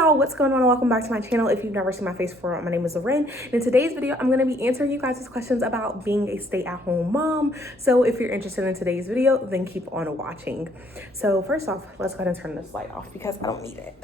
y'all, what's going on, and welcome back to my channel. If you've never seen my face before, my name is Lorraine, and in today's video I'm going to be answering you guys' questions about being a stay-at-home mom. So if you're interested in today's video, then keep on watching. So first off, let's go ahead and turn this light off because I don't need it.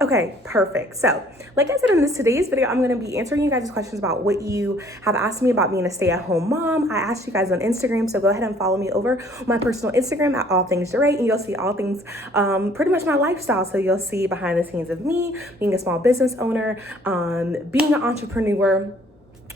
Okay, perfect. So like I said, in today's video, I'm going to be answering you guys' questions about what you have asked me about being a stay-at-home mom. I asked you guys on Instagram, so go ahead and follow me over my personal Instagram at all things Jerae, and you'll see all things, pretty much my lifestyle. So you'll see behind the scenes of me being a small business owner, being an entrepreneur,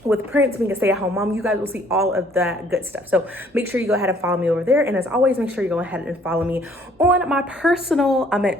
with Prince, being a stay-at-home mom. You guys will see all of that good stuff. So make sure you go ahead and follow me over there. And as always, make sure you go ahead and follow me on my personal, and make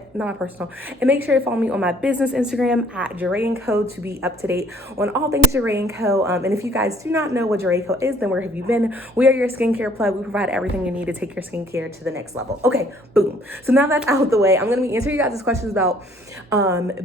sure you follow me on my business Instagram at Jerae and Co to be up to date on all things Jerae and Co. And if you guys do not know what Jerae and Co is, then where have you been? We are your skincare plug. We provide everything you need to take your skincare to the next level. Okay, boom. So now that's out of the way, I'm going to be answering you guys' questions about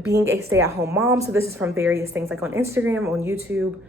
being a stay-at-home mom. So this is from various things like on Instagram, on YouTube,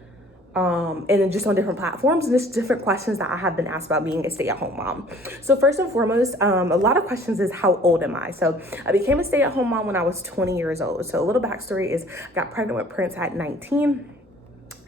and then just on different platforms, and just different questions that I have been asked about being a stay-at-home mom. So first and foremost, a lot of questions is how old am I? So I became a stay-at-home mom when I was 20 years old. So a little backstory is I got pregnant with Prince at 19.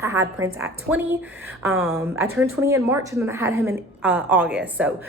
I had Prince at 20. I turned 20 in March, and then I had him in August. So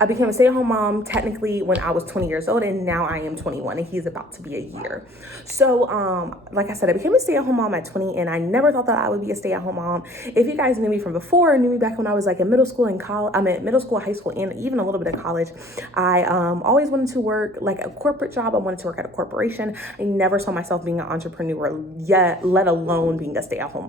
I became a stay-at-home mom technically when I was 20 years old, and now I am 21, and he's about to be a year. So like I said, I became a stay-at-home mom at 20, and I never thought that I would be a stay-at-home mom. If you guys knew me from before, knew me back when I was like in middle school and college, middle school, high school, and even a little bit of college, I always wanted to work like a corporate job. I wanted to work at a corporation. I never saw myself being an entrepreneur yet, let alone being a stay-at-home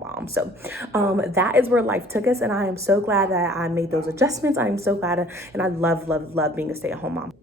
mom. So that is where life took us, and I am so glad that I made those adjustments. I am so glad, and I love being a stay-at-home mom.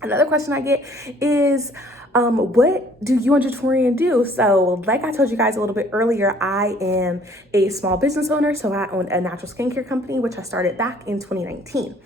Another question I get is, what do you and Jerae do? So like I told you guys a little bit earlier, I am a small business owner. So I own a natural skincare company, which I started back in 2019.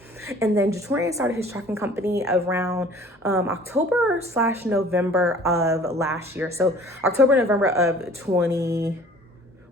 And then Jerae started his trucking company around October/November of last year. So October, November of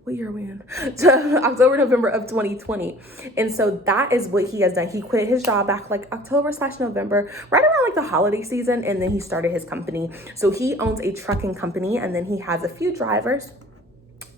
what year are we in? October, November of 2020. And so that is what he has done. He quit his job back like October/November, right around like the holiday season. And then he started his company. So he owns a trucking company, and then he has a few drivers,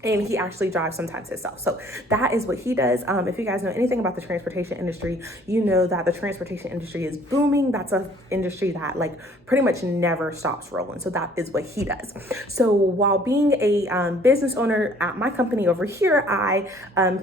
and he actually drives sometimes himself. So that is what he does. If you guys know anything about the transportation industry, you know that the transportation industry is booming. That's an industry that like pretty much never stops rolling. So that is what he does. So while being a business owner at my company over here, I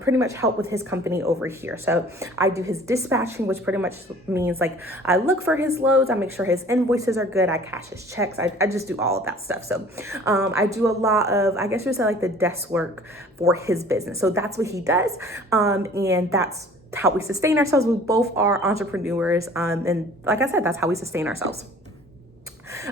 pretty much help with his company over here. So I do his dispatching, which pretty much means like I look for his loads, I make sure his invoices are good, I cash his checks, I just do all of that stuff. So I do a lot of, I guess you would say like the desk work for his business. So that's what he does. And that's how we sustain ourselves. We both are entrepreneurs. And like I said, that's how we sustain ourselves.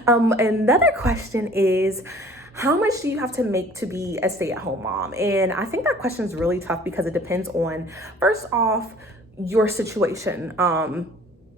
Another question is, how much do you have to make to be a stay-at-home mom? And I think that question is really tough because it depends on, first off, your situation.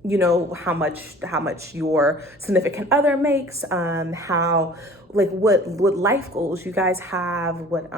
You know, how much your significant other makes, how, like what life goals you guys have, what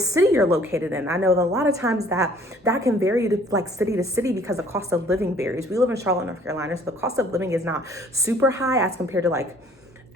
city you're located in. I know that a lot of times that can vary like city to city because the cost of living varies. We live in Charlotte, North Carolina, so the cost of living is not super high as compared to like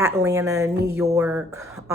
Atlanta, New York,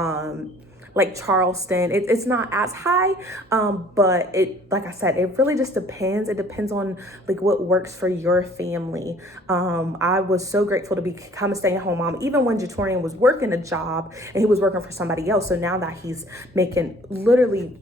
like Charleston. It's not as high, but like I said, it really just depends. It depends on like what works for your family. I was so grateful to become a stay-at-home mom, even when Jerae was working a job and he was working for somebody else. So now that he's making literally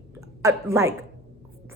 like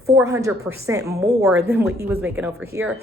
400% more than what he was making over here,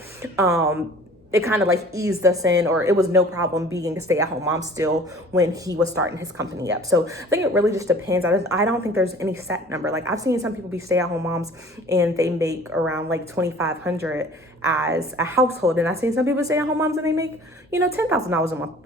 it kind of like eased us in, or it was no problem being a stay-at-home mom still when he was starting his company up. So I think it really just depends. I don't think there's any set number. Like I've seen some people be stay-at-home moms and they make around like $2,500 as a household. And I've seen some people stay-at-home moms and they make, you know, $10,000 a month,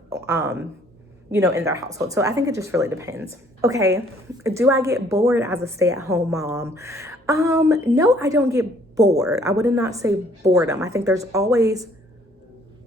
you know, in their household. So I think it just really depends. Okay. Do I get bored as a stay-at-home mom? No, I don't get bored. I would not say boredom. I think there's always,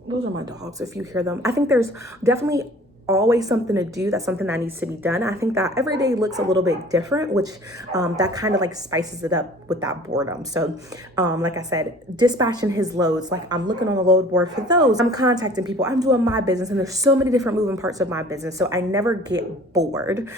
those are my dogs if you hear them. I think there's definitely always something to do. That's something that needs to be done. I think that every day looks a little bit different, which that kind of like spices it up with that boredom. So like I said, dispatching his loads, like I'm looking on the load board for those, I'm contacting people, I'm doing my business, and there's so many different moving parts of my business, so I never get bored.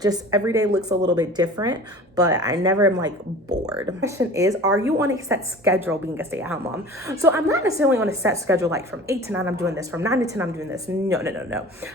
Just every day looks a little bit different, but I never am like bored. The question is, are you on a set schedule being a stay-at-home mom? So I'm not necessarily on a set schedule, like from 8 to 9 I'm doing this, from 9 to 10 I'm doing this. No.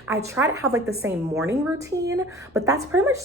I try to have like the same morning routine, but that's pretty much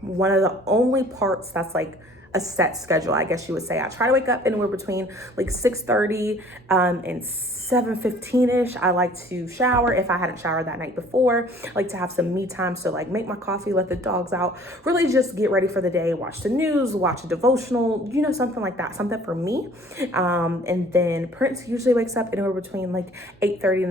one of the only parts that's like a set schedule, I guess you would say. I try to wake up anywhere between like 6:30 and 7:15ish. I like to shower if I hadn't showered that night before. I like to have some me time, so like make my coffee, let the dogs out, really just get ready for the day, watch the news, watch a devotional, you know, something like that, something for me. And then Prince usually wakes up anywhere between like 8:30 and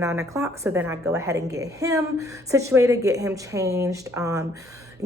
9 o'clock, so then I go ahead and get him situated, get him changed,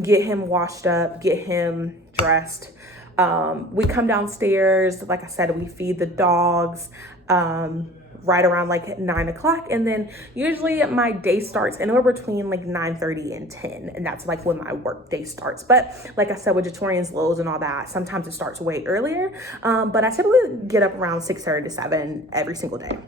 get him washed up, get him dressed. We come downstairs, like I said, we feed the dogs right around like 9 o'clock, and then usually my day starts anywhere between like 9:30 and 10, and that's like when my work day starts. But like I said, with Jatorian's loads and all that, sometimes it starts way earlier, but I typically get up around 6:30 to 7 every single day.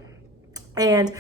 And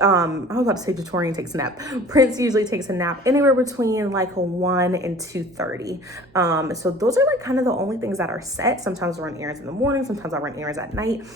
I was about to say Jatorian takes a nap. Prince usually takes a nap anywhere between like 1 and 2:30. So those are like kind of the only things that are set. Sometimes I run errands in the morning, sometimes I run errands at night.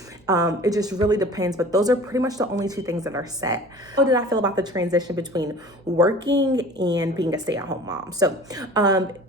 It just really depends, but those are pretty much the only two things that are set. How did I feel about the transition between working and being a stay-at-home mom? So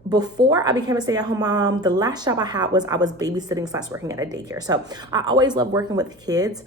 before I became a stay-at-home mom, the last job I had was I was babysitting / working at a daycare. So I always loved working with kids.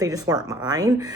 They just weren't mine.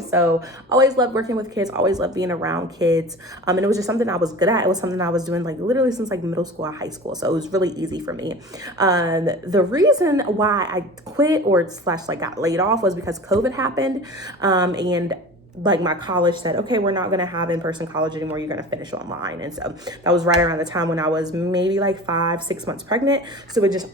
So always loved working with kids, always loved being around kids. And it was just something I was good at. It was something I was doing like literally since like middle school or high school. So it was really easy for me. The reason why I quit or / like got laid off was because COVID happened. And like my college said, okay, we're not going to have in-person college anymore. You're going to finish online. And so that was right around the time when I was maybe like 5-6 months pregnant. So it just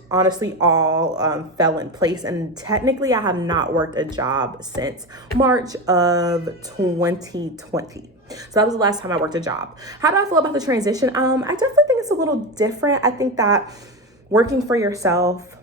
honestly all fell in place. And technically I have not worked a job since March of 2020. So that was the last time I worked a job. How do I feel about the transition? I definitely think it's a little different. I think that working for yourself,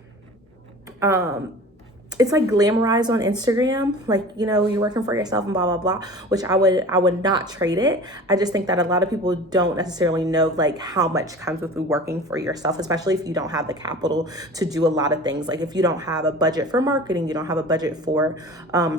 it's like glamorized on Instagram, like, you know, you're working for yourself and blah, blah, blah, which I would not trade it. I just think that a lot of people don't necessarily know like how much comes with working for yourself, especially if you don't have the capital to do a lot of things. Like if you don't have a budget for marketing, you don't have a budget for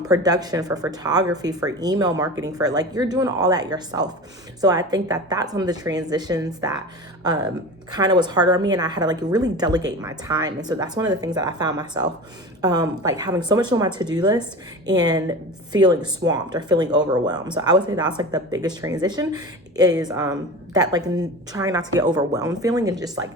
production, for photography, for email marketing, for like, you're doing all that yourself. So I think that that's one of the transitions that kind of was harder on me, and I had to like really delegate my time. And so that's one of the things that I found myself like having so much on my to-do list and feeling swamped or feeling overwhelmed. So I would say that's like the biggest transition is that like trying not to get overwhelmed feeling and just like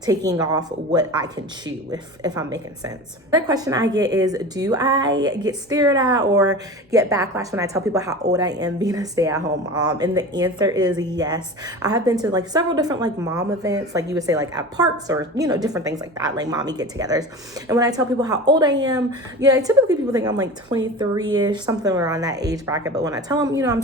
taking off what I can chew, if I'm making sense. The question I get is, do I get stared at or get backlash when I tell people how old I am being a stay-at-home mom? And the answer is yes. I have been to like several different like mom events, like you would say like at parks or, you know, different things like that, like mommy get-togethers. And when I tell people how old I am, yeah, typically people think I'm like 23-ish, something around that age bracket. But when I tell them, you know, I'm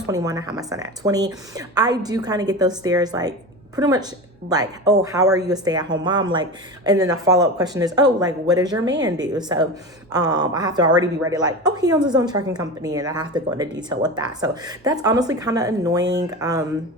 21, I have my son at 20, I do kind of get those stares like pretty much like, oh, how are you a stay-at-home mom? Like, and then the follow-up question is, oh, like, what does your man do? So I have to already be ready, like, oh, he owns his own trucking company, and I have to go into detail with that. So that's honestly kind of annoying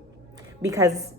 because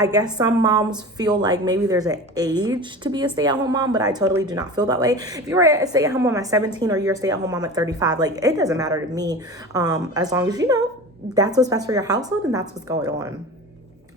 I guess some moms feel like maybe there's an age to be a stay-at-home mom, but I totally do not feel that way. If you're a stay-at-home mom at 17 or you're a stay-at-home mom at 35, like, it doesn't matter to me, as long as, you know, that's what's best for your household and that's what's going on.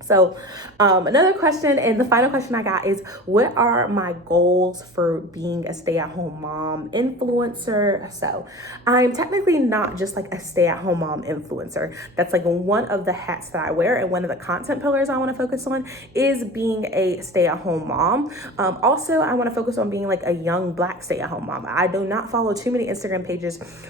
So another question, and the final question I got is, what are my goals for being a stay-at-home mom influencer? So I'm technically not just like a stay-at-home mom influencer. That's like one of the hats that I wear, and one of the content pillars I want to focus on is being a stay-at-home mom. Also, I want to focus on being like a young Black stay-at-home mom. I do not follow too many Instagram pages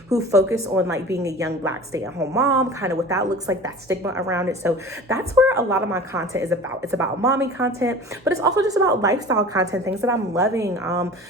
who focus on like being a young Black stay-at-home mom, kind of what that looks like, that stigma around it. So that's where a lot of my my content is about. It's about mommy content, but it's also just about lifestyle content, things that I'm loving.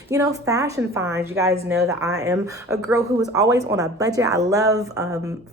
You know, fashion finds. You guys know that I am a girl who is always on a budget. I love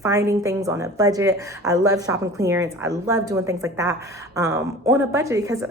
finding things on a budget. I love shopping clearance. I love doing things like that on a budget, because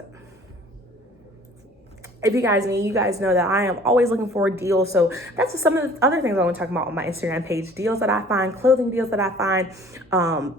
if you guys need, you guys know that I am always looking for deals. So that's just some of the other things I want to talk about on my Instagram page. Deals that I find, clothing deals that I find,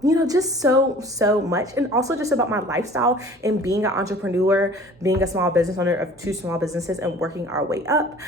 you know, just so much. And also just about my lifestyle and being an entrepreneur, being a small business owner of 2 small businesses and working our way up.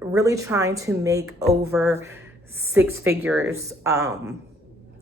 Really trying to make over 6 figures,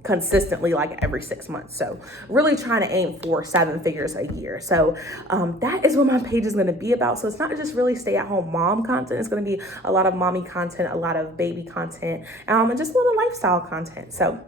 consistently, like every 6 months. So really trying to aim for 7 figures a year. So that is what my page is going to be about. So it's not just really stay-at-home mom content. It's going to be a lot of mommy content, a lot of baby content, and just a little lifestyle content. So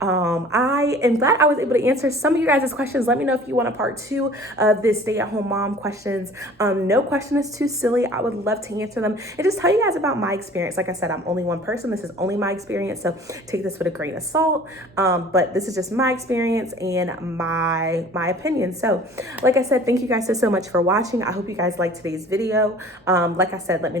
I am glad I was able to answer some of you guys' questions. Let me know if you want a part 2 of this stay-at-home mom questions. No question is too silly. I would love to answer them and just tell you guys about my experience. Like I said, I'm only one person. This is only my experience. So take this with a grain of salt. But this is just my experience and my opinion. So like I said, thank you guys so much for watching. I hope you guys liked today's video. Like I said, let me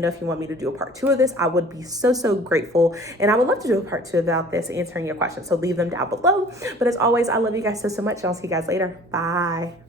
know if you want me to do a part 2 of this. I would be so grateful. And I would love to do a part 2 about this, answering your questions. So leave them down below. But as always, I love you guys so much. And I'll see you guys later. Bye.